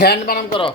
Hand বানান করো।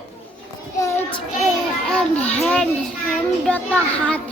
হাত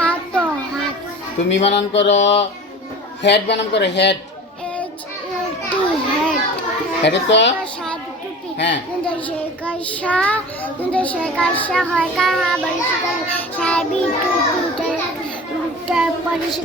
হাত তুমি বানান করো হেড বানান করো হেড। হেডে তো হ্যাঁ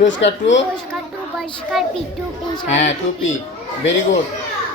পুরস্কার টু হ্যাঁ টুপি। Very good.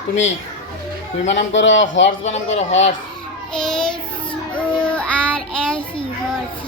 তুমি তুমি বানান করো হর্স বানান করো হর্স।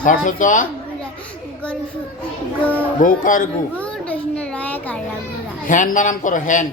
হর্স তো বউকার গু। হ্যান্ড বানান করো হ্যান্ড।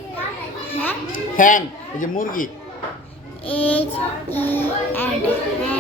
হ্যান্ড এই যে মুরগি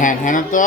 হ্যান্ড হ্যান্ড তো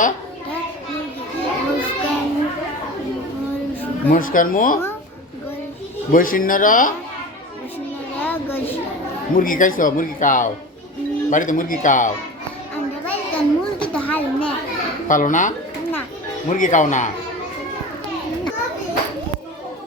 মুস্কার মু বৈশিন্যর মুরগি খাইছো মুরগি খাও বাড়িতে মুরগি খাও ভালো না মুরগি খাও না।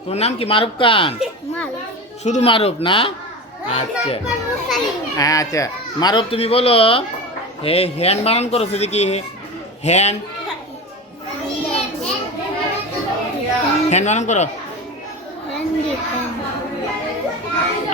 তোর নাম কি মারুফ খান? শুধু মারুফ না? আচ্ছা আচ্ছা মারুফ তুমি বলো হে হ্যান্ড বানান করছো দেখি হ্যান্ড হ্যান্ড বানান করো।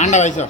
আন্ডা পাইছো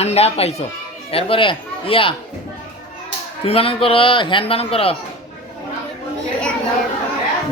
আন্ডা পাইছো এরপরে ইয়া তুমি বানান করো হ্যান্ড বানান করো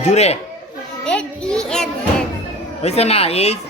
জুড়ে হয়েছে না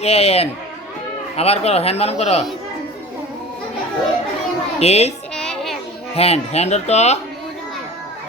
HAN আবার করো হ্যান্ড বানান করো হ্যান্ড হ্যান্ডের তো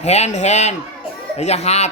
হ্যান্ড হ্যান্ড এই যে হাত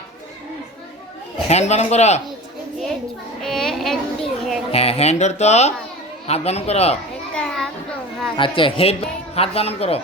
হ্যান্ড বানান করো হ্যাঁ হ্যান্ডের তো হাত বানান করো। আচ্ছা হেড হাত বানান করো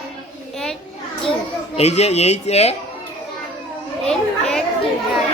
এই যে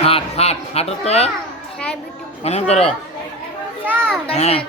হাত হাত হাটের তো বানান করো হ্যাঁ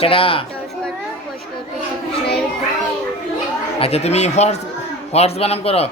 সেটা। আচ্ছা তুমি হর্স হর্স বানান করো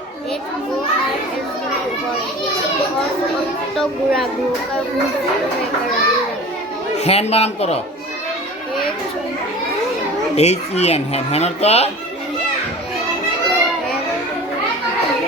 হ্যান্ড বানান করো HEN হ্যান্ড হ্যান্ডের তো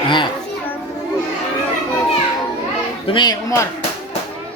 হ্যাঁ তুমি উমর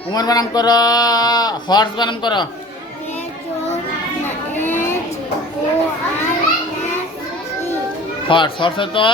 উমর বানান করো হর্স বানান করো হর্স হর্স তো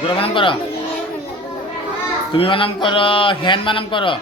গুলো বানান করো। তুমি বানান করো হ্যান্ড বানান করো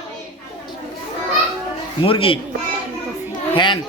মুরগি হ্যান্ড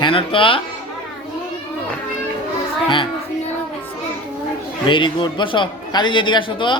হ্যান্ডের তো হ্যাঁ ভেরি গুড। বসো কালি যে দিকে আসো তো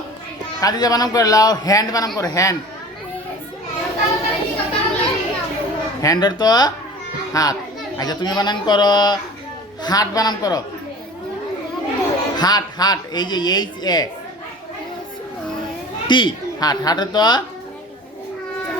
কালি যে বানান করে লাও হ্যান্ড বানান করো হ্যান্ড হ্যান্ডের তো হাত। আচ্ছা তুমি বানান করো হাত বানান করো হাত হাত এই যে HAT হাত হাটের তো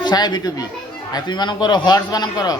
সাহেবি টুপি। আর তুমি বানান করো হর্স বানান করো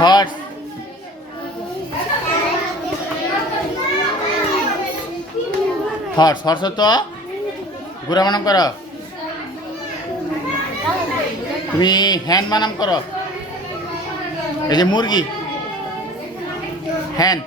হর্স হর্স হর্স তো ঘোড়া বানান করো। তুমি হ্যান্ড বানান করো এই যে মুরগি হ্যান্ড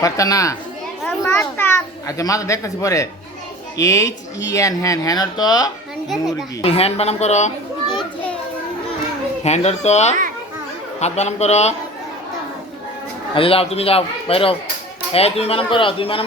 পারতা না। আচ্ছা মাথা দেখতেছি পরে HEN হ্যান্ড হ্যান্ডের তো মুরগি হ্যান্ড বানান করো হ্যান্ডের তো হাত বানান করো। আচ্ছা যাও তুমি যাও বাইর হ্যাঁ তুমি বানান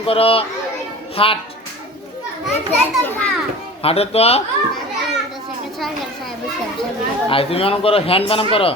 করো হাট হাটের তো আর তুমি বানান করো হ্যান্ড বানান করো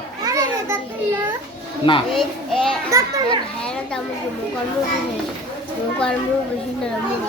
না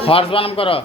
হর্স বানান করো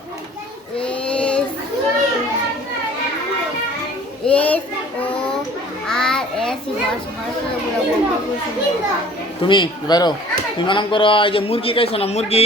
তুমি বাইরো তুমি বানান করো এই যে মুরগি খাইছো না মুরগি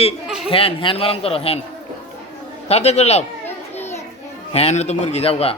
হ্যান্ড হ্যান্ড বানান করো হ্যান্ড তাতে করে লাও হ্যান্ড তো মুরগি যাও গা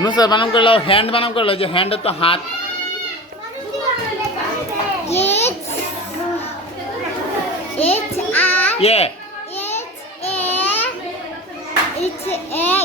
নুসরাত বানান করে লাও হ্যান্ড বানান করে লাও যে হ্যান্ডের তো হাত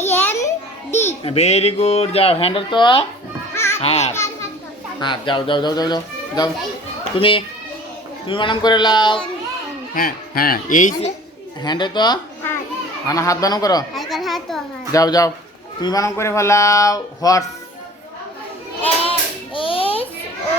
HAND হাতি ভেরি গুড যাও হ্যান্ডের তো হাত হাত যাও যাও যাও যাও যাও যাও তুমি তুমি বানাম করে লাও হ্যাঁ হ্যাঁ এই হ্যান্ডের তো হাত আনা হাত বানাম করো একার হাত তো হাত যাও যাও তুমি বানাম করে ফেলাও হর্স এস ও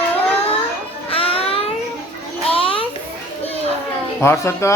আর এস ই হর্স তো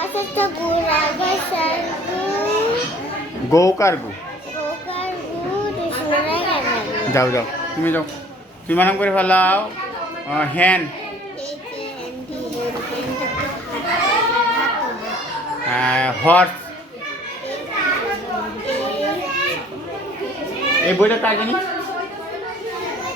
আচ্ছা তো গুড়া গসার গৌকার গু গোকার গু দুশমনে গানা যাও যাও তুমি যাও তুমি বানাম করে ফেলাও হ্যান্ড হর্স এই বইটা কার জানি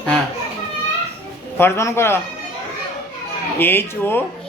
হ্যাঁ হর্স বানাম করো HO